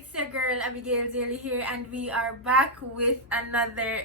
it's your girl Abigail Daily here, and we are back with another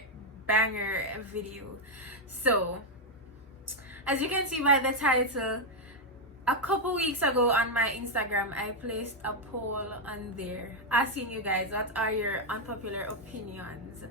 banger video. So, as you can see by the title, a couple weeks ago on my Instagram, I placed a poll on there asking you guys what are your unpopular opinions,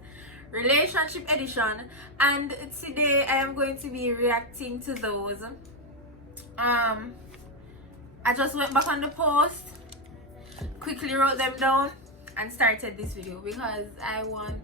relationship edition, and today I am going to be reacting to those. I just went back on the post, quickly wrote them down, and started this video because I want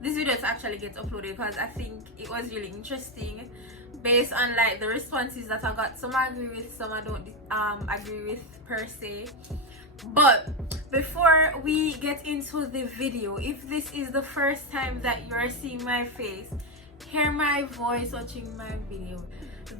this video to actually get uploaded because I think it was really interesting based on like the responses that I got. Some I agree with, some I don't agree with per se. But before we get into the video, if this is the first time that you are seeing my face, hear my voice, watching my video,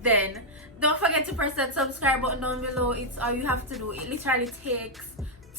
then don't forget to press that subscribe button down below. It's all you have to do. It literally takes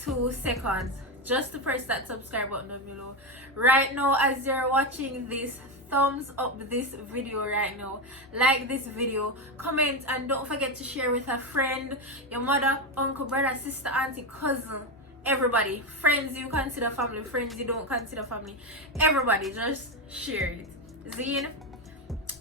2 seconds just to press that subscribe button down below. Right now, as you're watching this, thumbs up this video right now, like this video, comment, and don't forget to share with a friend, your mother, uncle, brother, sister, auntie, cousin, everybody, friends you consider family, friends you don't consider family, everybody, just share it. Zine,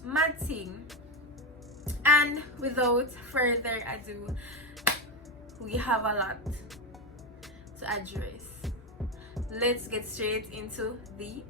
mad thing. And without further ado, we have a lot to address. Let's get straight into the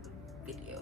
video.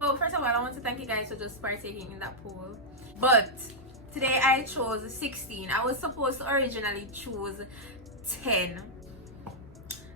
So first of all, I want to thank you guys for just partaking in that poll. But today I chose 16. I was supposed to originally choose 10.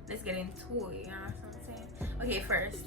Let's get into it, you know what I'm saying? Okay, first,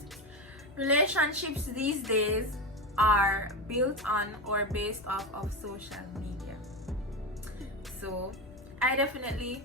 relationships these days are built on or based off of social media. So I definitely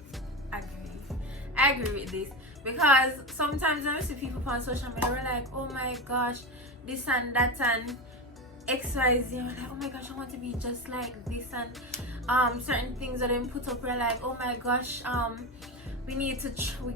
agree with this, because sometimes when I see people on social media, we're like, oh my gosh, this and that and XYZ. We're like, oh my gosh, I want to be just like this, and certain things that they put up, we're like, oh my gosh, we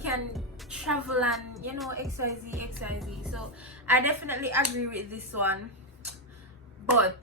can travel and XYZ. So I definitely agree with this one, but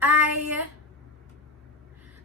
I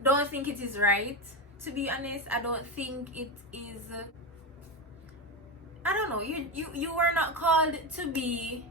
don't think it is right. To be honest, I don't think it is. I don't know. You were not called to be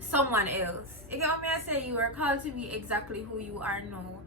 someone else. You get what I say? You were called to be exactly who you are now.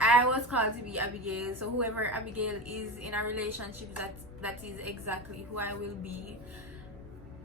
I was called to be Abigail. So whoever Abigail is in a relationship, that is exactly who I will be.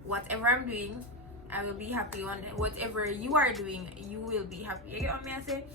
Whatever I'm doing, I will be happy on it. Whatever you are doing, you will be happy. You get what I say?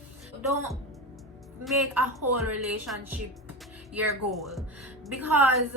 Don't make a whole relationship your goal, because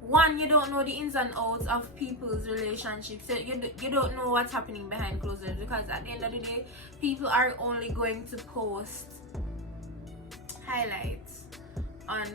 one, you don't know the ins and outs of people's relationships. So you don't know what's happening behind closed doors, because at the end of the day, people are only going to post highlights on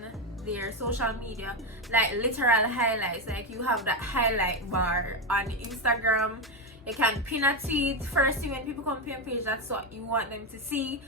their social media, like literal highlights. Like you have that highlight bar on Instagram. You can pin a tweet first thing when people come to your page. That's what you want them to see.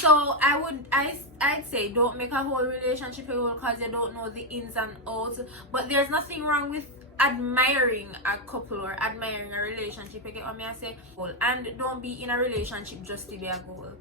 So I'd say don't make a whole relationship a whole, because you don't know the ins and outs. But there's nothing wrong with admiring a couple or admiring a relationship. You get what I say? And don't be in a relationship just to be a goal.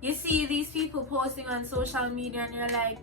You see these people posting on social media, and you're like,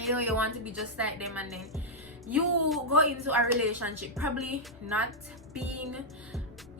you want to be just like them, and then you go into a relationship probably not being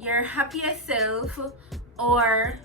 your happiest self, or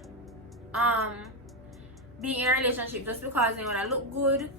being in a relationship just because they want to look good.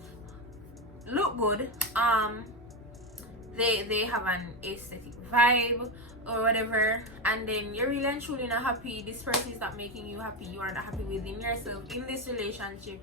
They have an aesthetic vibe or whatever, and then you're really and truly not happy. This person is not making you happy. You are not happy within yourself in this relationship,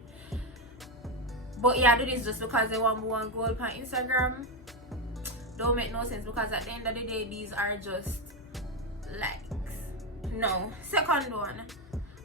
but yeah, do this just because they want more goal on Instagram. Don't make no sense, because at the end of the day, these are just likes. No. Second one,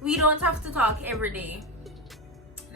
we don't have to talk every day.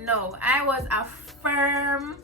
No, I was a firm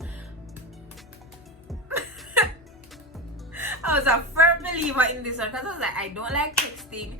believer in this one, because I was like, I don't like texting.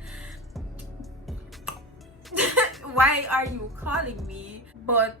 Why are you calling me? But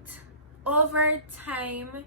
over time,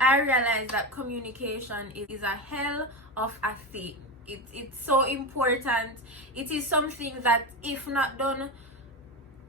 I realized that communication is a hell of a thing. It's so important. It is something that, if not done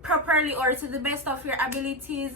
properly or to the best of your abilities,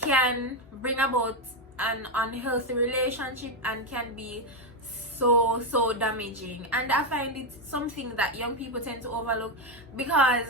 can bring about an unhealthy relationship and can be so damaging. And I find it something that young people tend to overlook, because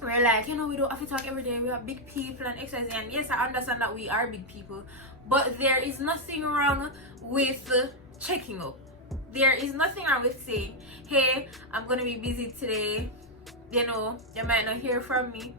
we're like, you know, we don't have to talk every day, we are big people and exercise. And yes, I understand that we are big people, but there is nothing wrong with checking up. There is nothing wrong with saying, hey, I'm gonna be busy today, you know, you might not hear from me.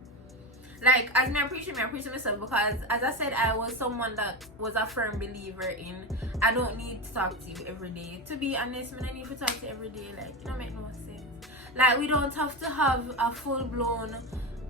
Like, as me appreciate myself, because as I said, I was someone that was a firm believer in, I don't need to talk to you every day. To be honest, I don't need to talk to you every day. Like, it don't make no sense. Like, we don't have to have a full-blown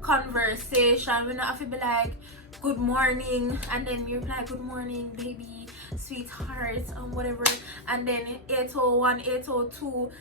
conversation. We don't have to be like, good morning, and then you reply, good morning, baby, sweetheart, whatever, and then 801, 802,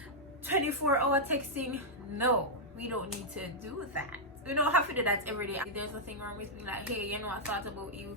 24-hour texting. No, we don't need to do that. We don't have to do that every day. There's nothing wrong with me like, hey, you know, I thought about you,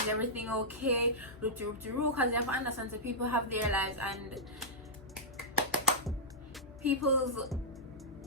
is everything okay, because you have to understand that people have their lives, and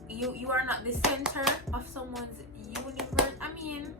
you are not the center of someone's universe. I mean,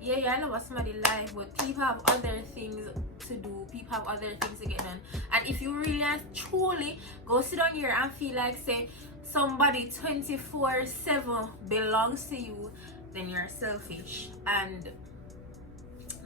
yeah, I love somebody's life, but people have other things to do, people have other things to get done. And if you really and truly go sit down here and feel like, say, somebody 24/7 belongs to you, then you're selfish. And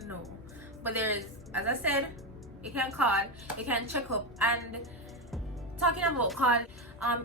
no. But there's, as I said, you can call, you can check up. And talking about call,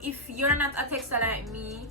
if you're not a texter like me,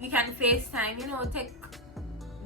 you can FaceTime, you know, take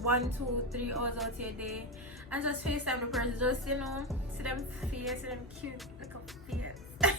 1, 2, 3 hours out of your day and just FaceTime the person, just, you know, see them face, see them cute little face.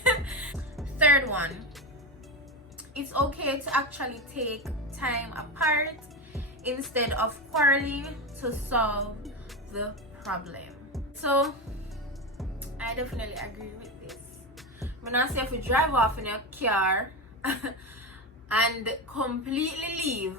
Third one, it's okay to actually take time apart instead of quarreling to solve the problem. So I definitely agree with this. When I say if we drive off in a car and completely leave,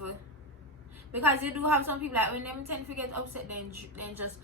because you do have some people like when them tend to get upset, then just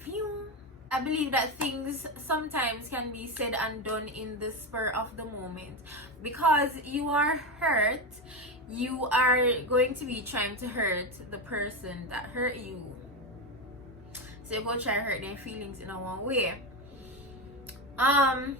phew. I believe that things sometimes can be said and done in the spur of the moment. Because you are hurt, you are going to be trying to hurt the person that hurt you. So you go try to hurt their feelings in a one way. And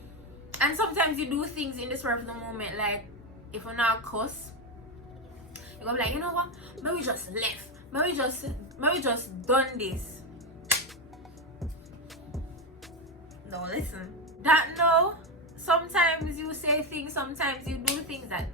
sometimes you do things in the spur of the moment, like if you're not cuss, you're gonna be like, you know what? Maybe just left. Maybe just done this. No, listen. That no. Sometimes you say things, sometimes you do things that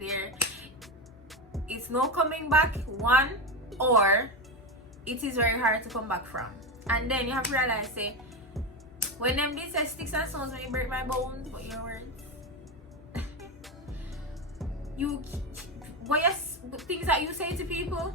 it's no coming back, one, or it is very hard to come back from. And then you have to realize, say, when them did say sticks and stones when you break my bones, but your words. Things that you say to people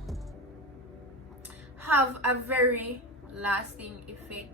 have a very lasting effect.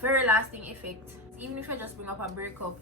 Very lasting effect. Even if you just bring up a breakup,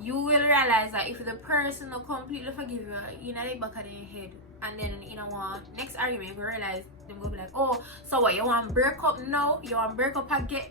you will realize that if the person will completely forgive you, you know, the back of their head, and then you know what, next argument you realize them go be like, oh, so what, you want break up now? You want break up again?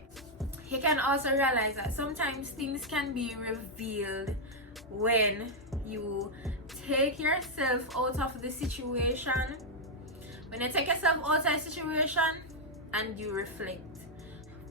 You can also realize that sometimes things can be revealed when you take yourself out of the situation. When you take yourself out of the situation and you reflect.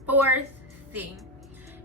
Fourth thing,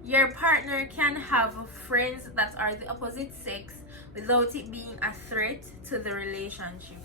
your partner can have friends that are the opposite sex without it being a threat to the relationship.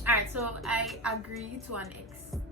Alright, so I agree to an extent.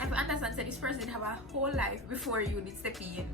I understand that this person did have a whole life before you did step in.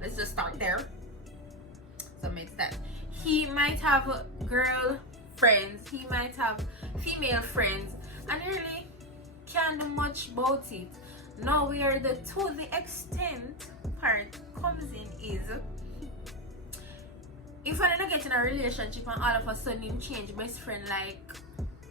Let's just start there. So it's that he might have girl friends, he might have female friends, and he really can't do much about it. Now where the to the extent part comes in is, if I don't get in a relationship and all of a sudden you change best friend like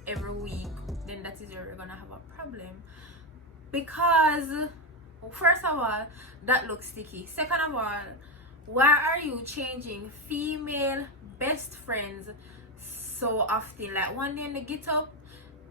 every week, then that is where we're gonna have a problem. Because first of all, that looks sticky. Second of all, why are you changing female best friends so often? Like one day they get up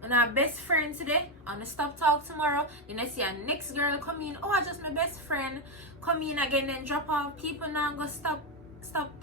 and our best friend today, and stop talk tomorrow, then I see a next girl come in, oh, I just my best friend, come in again, then drop off. People now go stop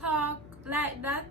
talk like that.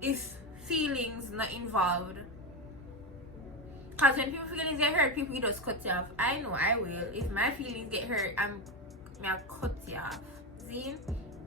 If feelings not involved, Because when people feelings get hurt, people just cut you off. I know I will. If my feelings get hurt, I'm gonna cut you off. See?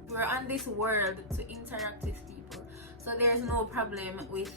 We're on this world to interact with people. So there's no problem with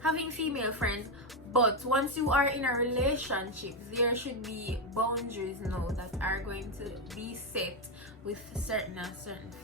having female friends. But once you are in a relationship, there should be boundaries now that are going to be set with certain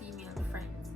female friends.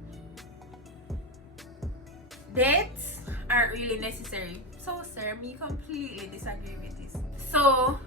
Dates aren't really necessary. So sir, me completely disagree with this. So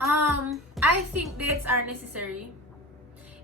I think dates are necessary.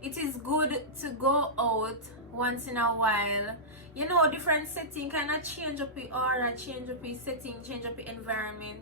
It is good to go out once in a while. You know, different setting kind of change up your aura, change up your setting, change up your environment.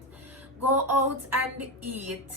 Go out and eat.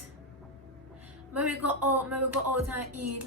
Maybe go out and eat.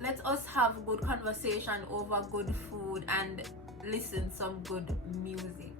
Let us have good conversation over good food and listen some good music.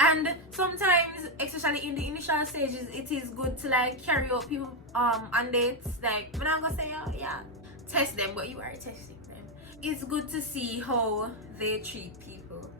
And sometimes, especially in the initial stages, it is good to like carry out people on dates. Like, I'm not gonna say yeah, test them, but you are testing them. It's good to see how they treat people.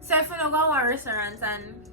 So if you don't go to a restaurant and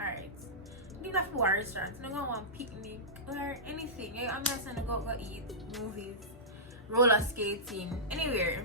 alright, you don't have to go to a restaurant, you don't go to a picnic or anything. I'm not saying to go eat, movies, roller skating, anywhere.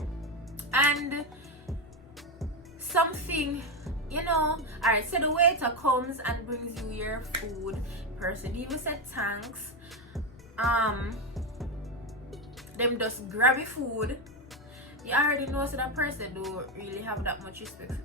And something, you know, alright, so the waiter comes and brings you your food. Person even said thanks. Them just grab your food. You already know so that person don't really have that much respect for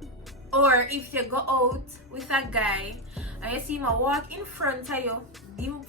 people. Or if you go out with a guy and you see him walk in front of you,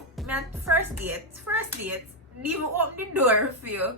first date, even open the door for you,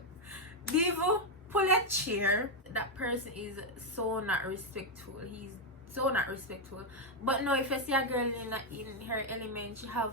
even pull a chair. That person is so not respectful. He's so not respectful. But no, if you see a girl in her element, she have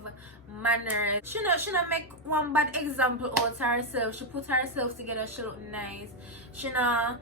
manners. She not make one bad example out of herself. She put herself together, she look nice. She not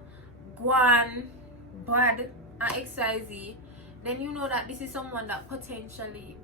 go on bad and XYZ. Then you know that this is someone that potentially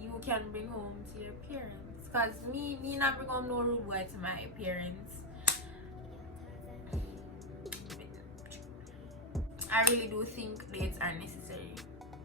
you can bring home to your parents. Cause me not bring home no rude boy to my parents. I really do think dates are necessary.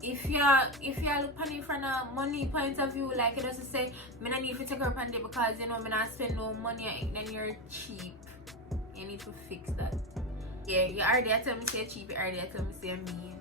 If you look at it from a money point of view, like it doesn't say, I don't need to take her up on day because you know I not spend no money, then you're cheap. You need to fix that. Yeah, you already tell me say cheap, you already tell me say mean.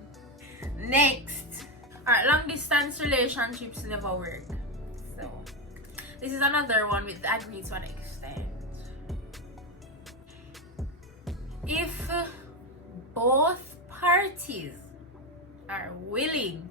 Next. Alright, long distance relationships never work. So this is another one with agree to an extent. If both parties are willing,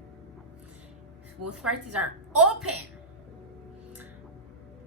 both parties are open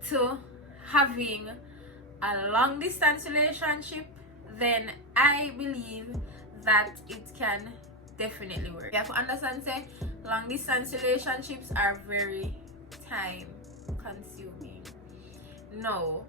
to having a long distance relationship, then I believe that it can definitely work. You have to understand, say, long distance relationships are very time consuming. No,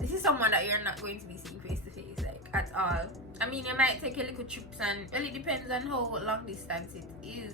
this is someone that you're not going to be seeing face to face, like at all. I mean, you might take a little trips, and well, it depends on how long distance it is.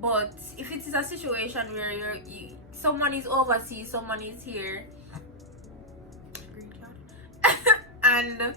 But if it is a situation where someone is overseas, someone is here, and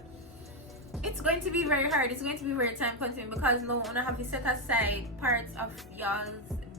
it's going to be very hard. It's going to be very time consuming because no one have to set aside parts of y'all's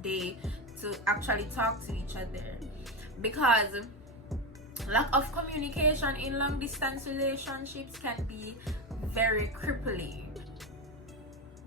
day to actually talk to each other, because lack of communication in long distance relationships can be very crippling.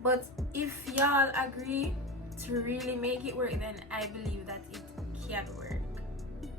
But if y'all agree to really make it work, then I believe that it can work.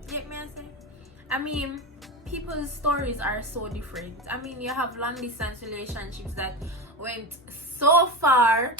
Get me, I say? I mean, people's stories are so different. I mean, you have long distance relationships that went so far.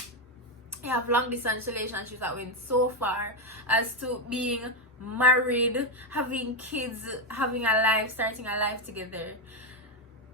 You have long distance relationships that went so far as to being married, having kids, having a life, starting a life together.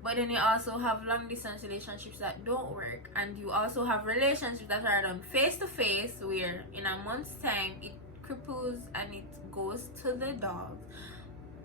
But then you also have long distance relationships that don't work, and you also have relationships that are done face to face, where in a month's time it cripples and it goes to the dog.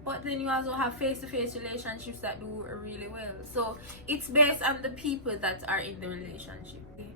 But then you also have face to face relationships that do really well. So it's based on the people that are in the relationship. Okay?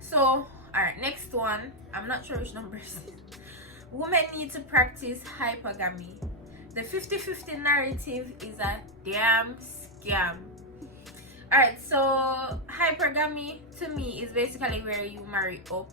So alright, next one, I'm not sure which numbers. Women need to practice hypergamy. The 50-50 narrative is a damn scam. Alright, so hypergamy to me is basically where you marry up.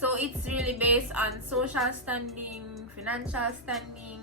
So it's really based on social standing, financial standing.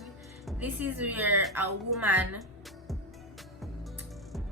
This is where a woman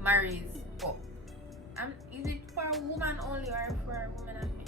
marries up. Is it for a woman only or for a woman and me?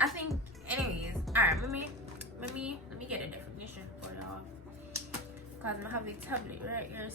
I think, anyways. Alright, let me get a definition for y'all, because I have a tablet right here.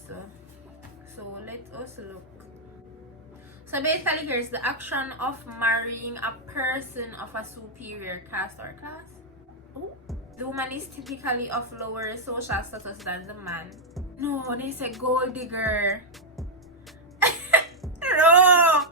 So let us look. So basically, here's the action of marrying a person of a superior caste or class. Ooh. The woman is typically of lower social status than the man. No, they say gold digger. No,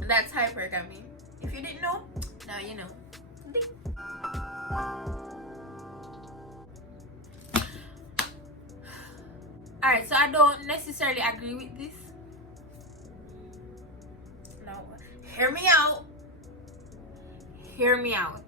that's hypergamy. If you didn't know, now you know. Ding. Alright, so I don't necessarily agree with this. Now, hear me out. Hear me out.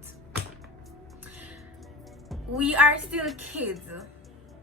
We are still kids.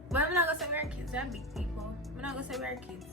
But I'm not gonna say we're kids, we're big people. I'm not gonna say we're kids.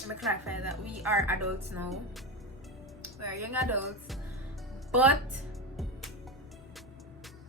Let me clarify that we are adults now. We are young adults. But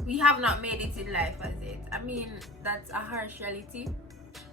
we have not made it in life as yet. I mean, that's a harsh reality.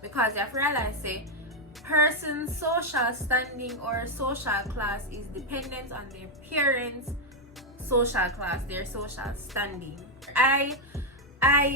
Because you have to realize, say, person's social standing or social class is dependent on their parents' social class, their social standing. I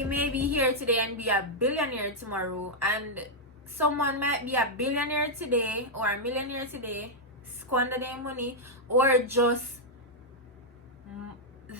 may be here today and be a billionaire tomorrow, and someone might be a billionaire today or a millionaire today, squander their money, or just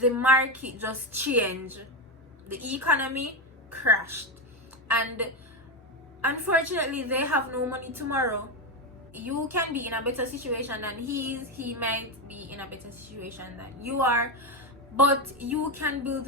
the market just changed, the economy crashed, and unfortunately they have no money tomorrow. You can be in a better situation than he might be in a better situation than you are, but you can build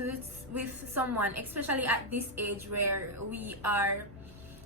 with someone, especially at this age where we are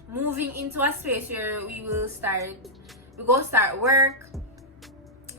moving into a space where we go start work,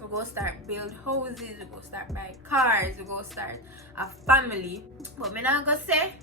we go start build houses, we go start buy cars, we go start a family. But me not go say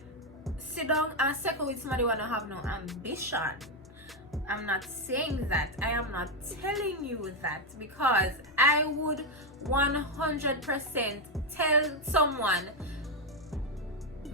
sit down and second with somebody wanna have no ambition. I'm not saying that. I am not telling you that, because I would 100% tell someone,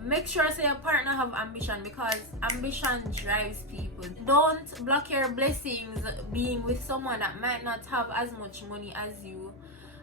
make sure say your partner have ambition, because ambition drives people. Don't block your blessings being with someone that might not have as much money as you,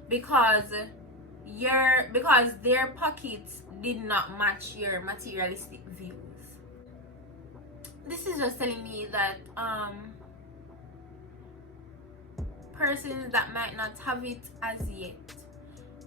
because their pockets did not match your materialistic views. This is just telling me that persons that might not have it as yet,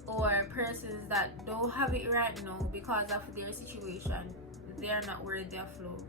or persons that don't have it right now because of their situation, they are not worthy of love.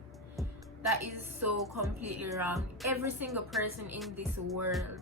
That is so completely wrong. Every single person in this world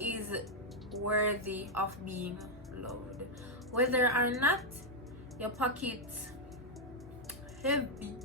is worthy of being loved, whether or not your pockets heavy,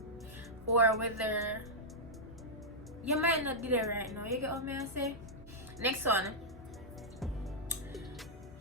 or whether you might not be there right now. You get what I say? Next one.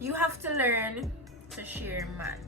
You have to learn to share, man.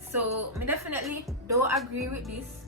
So, me definitely don't agree with this.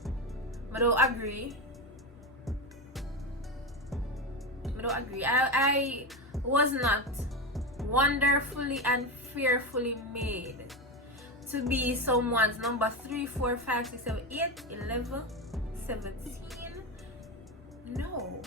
I don't agree. I was not wonderfully and fearfully made to be someone's number 3, 4, 5, 6, 7, 8, 11, 17. No.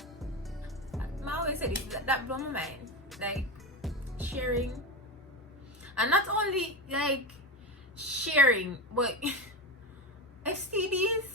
I always say this, that blew my mind. Like, sharing. And not only like sharing, but STDs.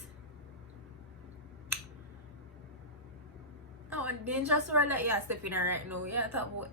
Oh, a dangerous world that you're stepping in right now. Yeah, talk about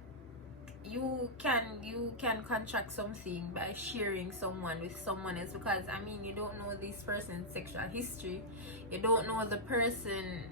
you can contract something by sharing someone with someone else, because I mean, you don't know this person's sexual history. You don't know the person.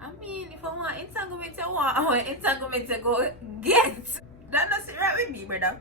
I mean, if I want entanglement, I want entanglement to go get. That doesn't right with me, brother.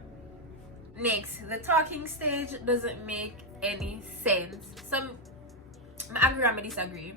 Next, the talking stage doesn't make any sense. Some I agree and I disagree.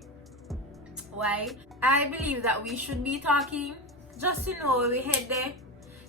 Why? I believe that we should be talking just to know where we head there.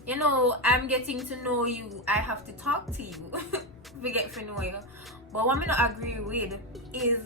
You know, I'm getting to know you. I have to talk to you. We get to know you. But what I not agree with is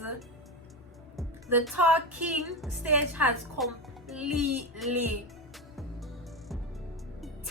the talking stage has completely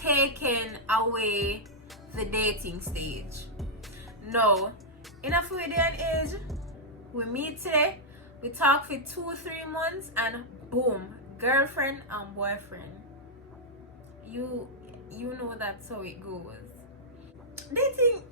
taken away the dating stage. No, in a day and age, we meet today, we talk for 2-3 months, and boom, girlfriend and boyfriend. You know that's how it goes. Dating,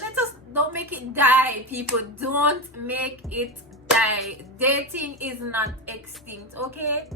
let us don't make it die, people. Don't make it die. Dating is not extinct, okay?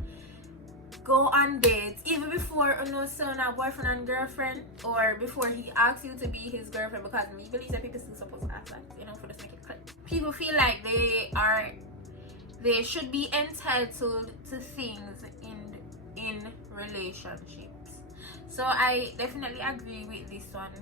Go on dates even before son a boyfriend and girlfriend, or before he asks you to be his girlfriend, because me believe that people still supposed to ask that, for the make it clear. People feel like they should be entitled to things in relationships. So I definitely agree with this one.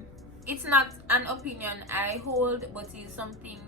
It's not an opinion I hold, but it's something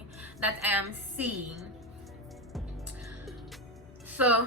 that I am seeing. So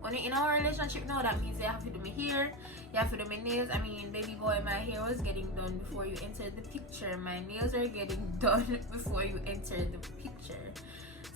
when you're in our relationship now, that means you have to do my hair, you have to do my nails. I mean, baby boy, my hair was getting done before you entered the picture. My nails are getting done before you entered the picture.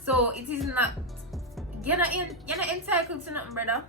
So it is not, you're not entitled to nothing, brother.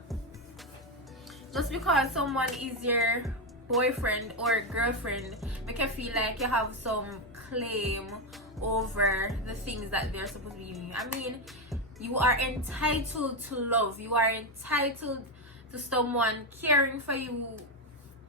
Just because someone is your boyfriend or girlfriend, make you feel like you have some claim over the things that they're supposed to be doing. I mean, you are entitled to love. You are entitled to someone caring for you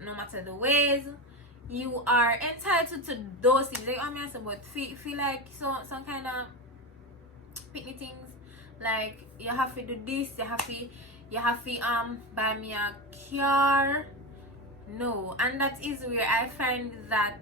no matter the ways. You are entitled to those things. Like, but feel like some kind of picky things. Like, you have to do this, you have to buy me a car. No. And that is where I find that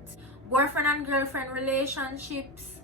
boyfriend and girlfriend relationships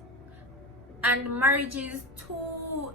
and marriages too,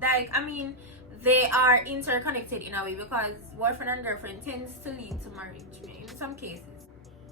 like, I mean, they are interconnected in a way, because boyfriend and girlfriend tends to lead to marriage in some cases.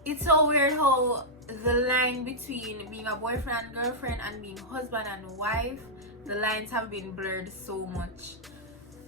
It's so weird how the line between being a boyfriend and girlfriend and being husband and wife, the lines have been blurred so much.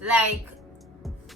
Like,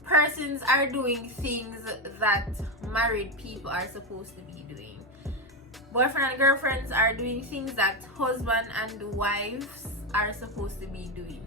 persons are doing things that married people are supposed to be doing. Boyfriend and girlfriends are doing things that husband and wives are supposed to be doing.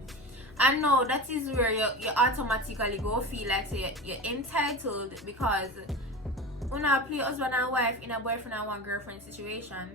And no, that is where you automatically go feel like you're entitled, because when I play husband and wife in a boyfriend and one girlfriend situation,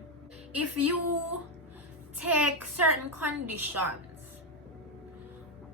if you take certain conditions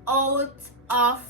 out of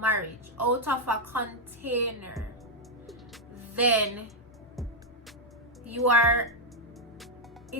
marriage, out of a container, then it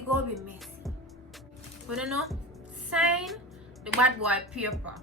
gonna be messy. But sign the bad boy paper.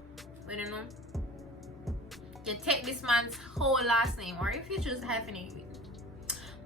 You take this man's whole last name, or if you choose to hyphenate it,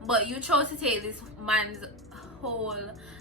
but you chose to take this man's whole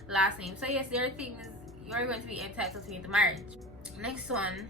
last name. So yes, there are things you're going to be entitled to in the marriage. Next one,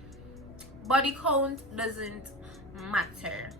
body count doesn't matter.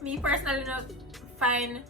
Me personally don't find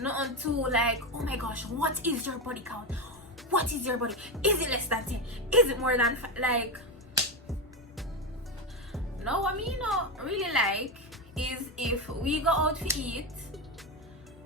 nothing too like, oh my gosh, what is your body count? What is your body? Is it less than 10? Is it more than 5? Like, no, what me really like is if we go out to eat,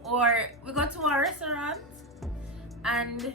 or we go to a restaurant, and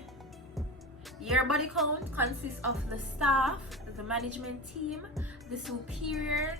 your body count consists of the staff, the management team, the superiors,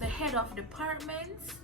the head of departments.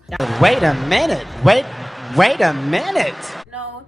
Wait a minute. Wait a minute. No,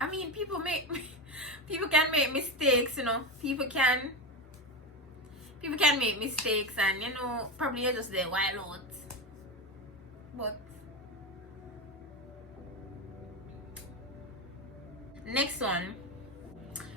I mean, people can make mistakes, People can make mistakes, and probably you're just there wild out. But next one,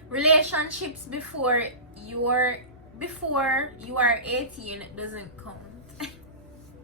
relationships before you are 18 doesn't count.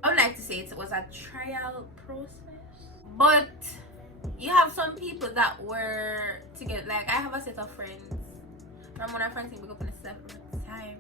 I would like to say it was a trial process, but you have some people that were together. Like, I have a set of friends from when our friends came up in a separate time.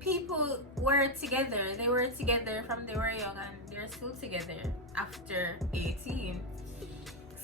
People were together. They were together from they were young, and they're still together after 18.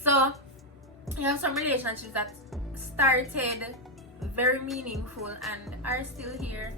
So you have some relationships that started very meaningful and are still here.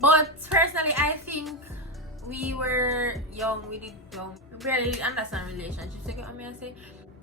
But personally, I think we were young, we did dumb. We barely understand relationships. You get what I say?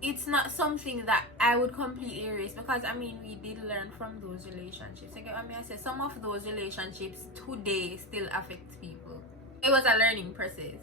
it's not something that I would completely erase, because I mean, we did learn from those relationships. You get what I mean? I say some of those relationships today still affect people. It was a learning process.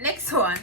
Next one.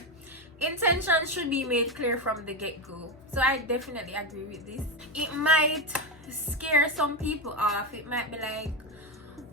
Intentions should be made clear from the get-go. So I definitely agree with this. It might scare some people off. It might be like,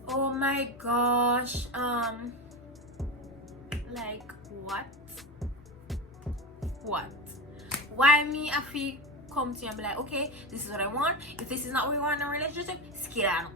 oh my gosh, like what? Why me? I feel come to you and be like, okay, this is what I want. If this is not what we want in a relationship, skip out.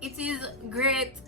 It is great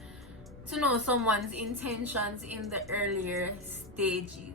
to know someone's intentions in the earlier stages.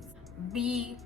Be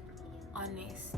honest.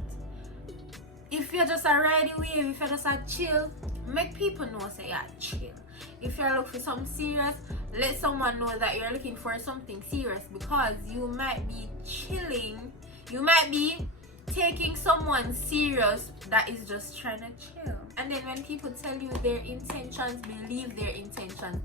If you're just a ride wave, if you're just a chill, make people know say you're chill. If you're looking for something serious, let someone know that you're looking for something serious, because you might be chilling, you might be taking someone serious that is just trying to chill. And then when people tell you their intentions, believe their intentions.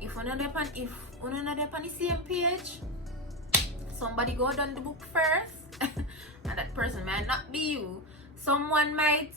If we're not on the same page, somebody go down the book first, and that person might not be you. Someone might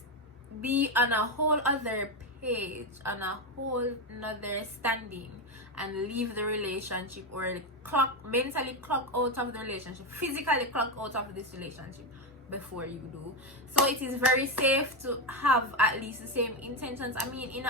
be on a whole other page, on a whole another standing, and leave the relationship, or mentally clock out of the relationship, physically clock out of this relationship before you do. So it is very safe to have at least the same intentions. I mean, you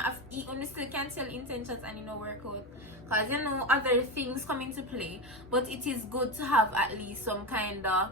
still can tell intentions and work out, because other things come into play, but it is good to have at least some kind of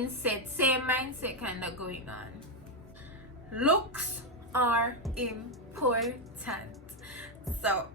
same mindset kind of going on. Looks are important. So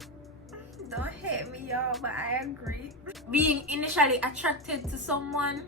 don't hate me, y'all, but I agree. Being initially attracted to someone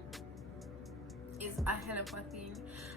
is a hell of a thing.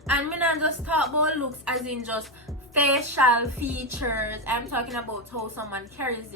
And me not just talk about looks as in just facial features. I'm talking about how someone carries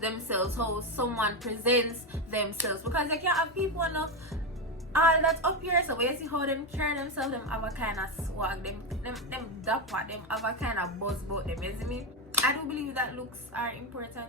themselves, how someone presents themselves. Because you can't have people enough all that up here. So when you see how them carry themselves, them have a kind of swag, them dapper, them have a kind of buzz about them. You see me? I do believe that looks are important.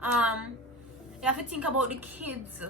You have to think about the kids.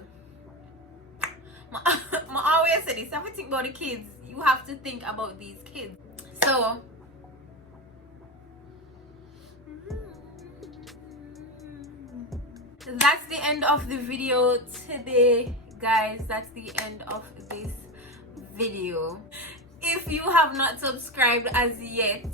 I always say this, you have to think about the kids. You have to think about these kids. So that's the end of the video today, guys. That's the end of this video. If you have not subscribed as yet,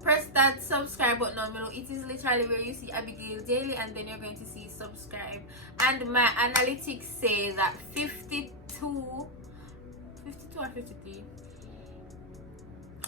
press that subscribe button down below. It is literally where you see Abigail daily, and then you're going to see subscribe. And my analytics say that 52 or 53,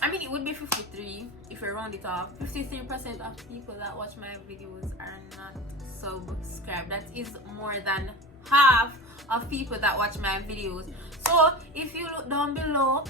I mean, it would be 53 if you round it off. 53% of people that watch my videos are not subscribed. That is more than half of people that watch my videos. So if you look down below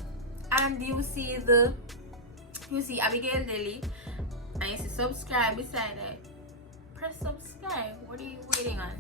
and you see Abigail daily, and you see subscribe beside it, press subscribe. What are you waiting on?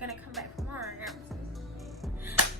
Gonna come back for more.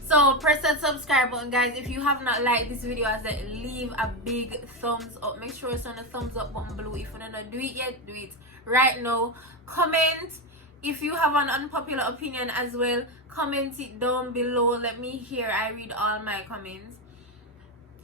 So press that subscribe button, guys. If you have not liked this video, leave a big thumbs up. Make sure it's on the thumbs up button below. If you don't do it yet, do it right now. Comment if you have an unpopular opinion as well. Comment it down below. Let me hear. I read all my comments.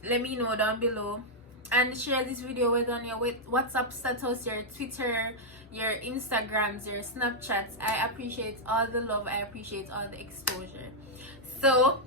Let me know down below. And share this video with on your WhatsApp status, your Twitter, your Instagrams, your Snapchats. I appreciate all the love. I appreciate all the exposure. So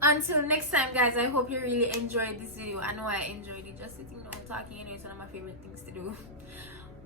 until next time, guys, I hope you really enjoyed this video. I know I enjoyed it. Just sitting down talking, it's one of my favorite things to do.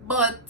But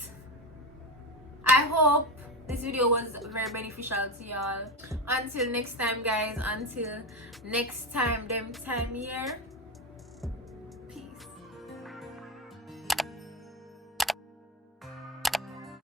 I hope this video was very beneficial to y'all. Until next time, guys, until next time, them time here.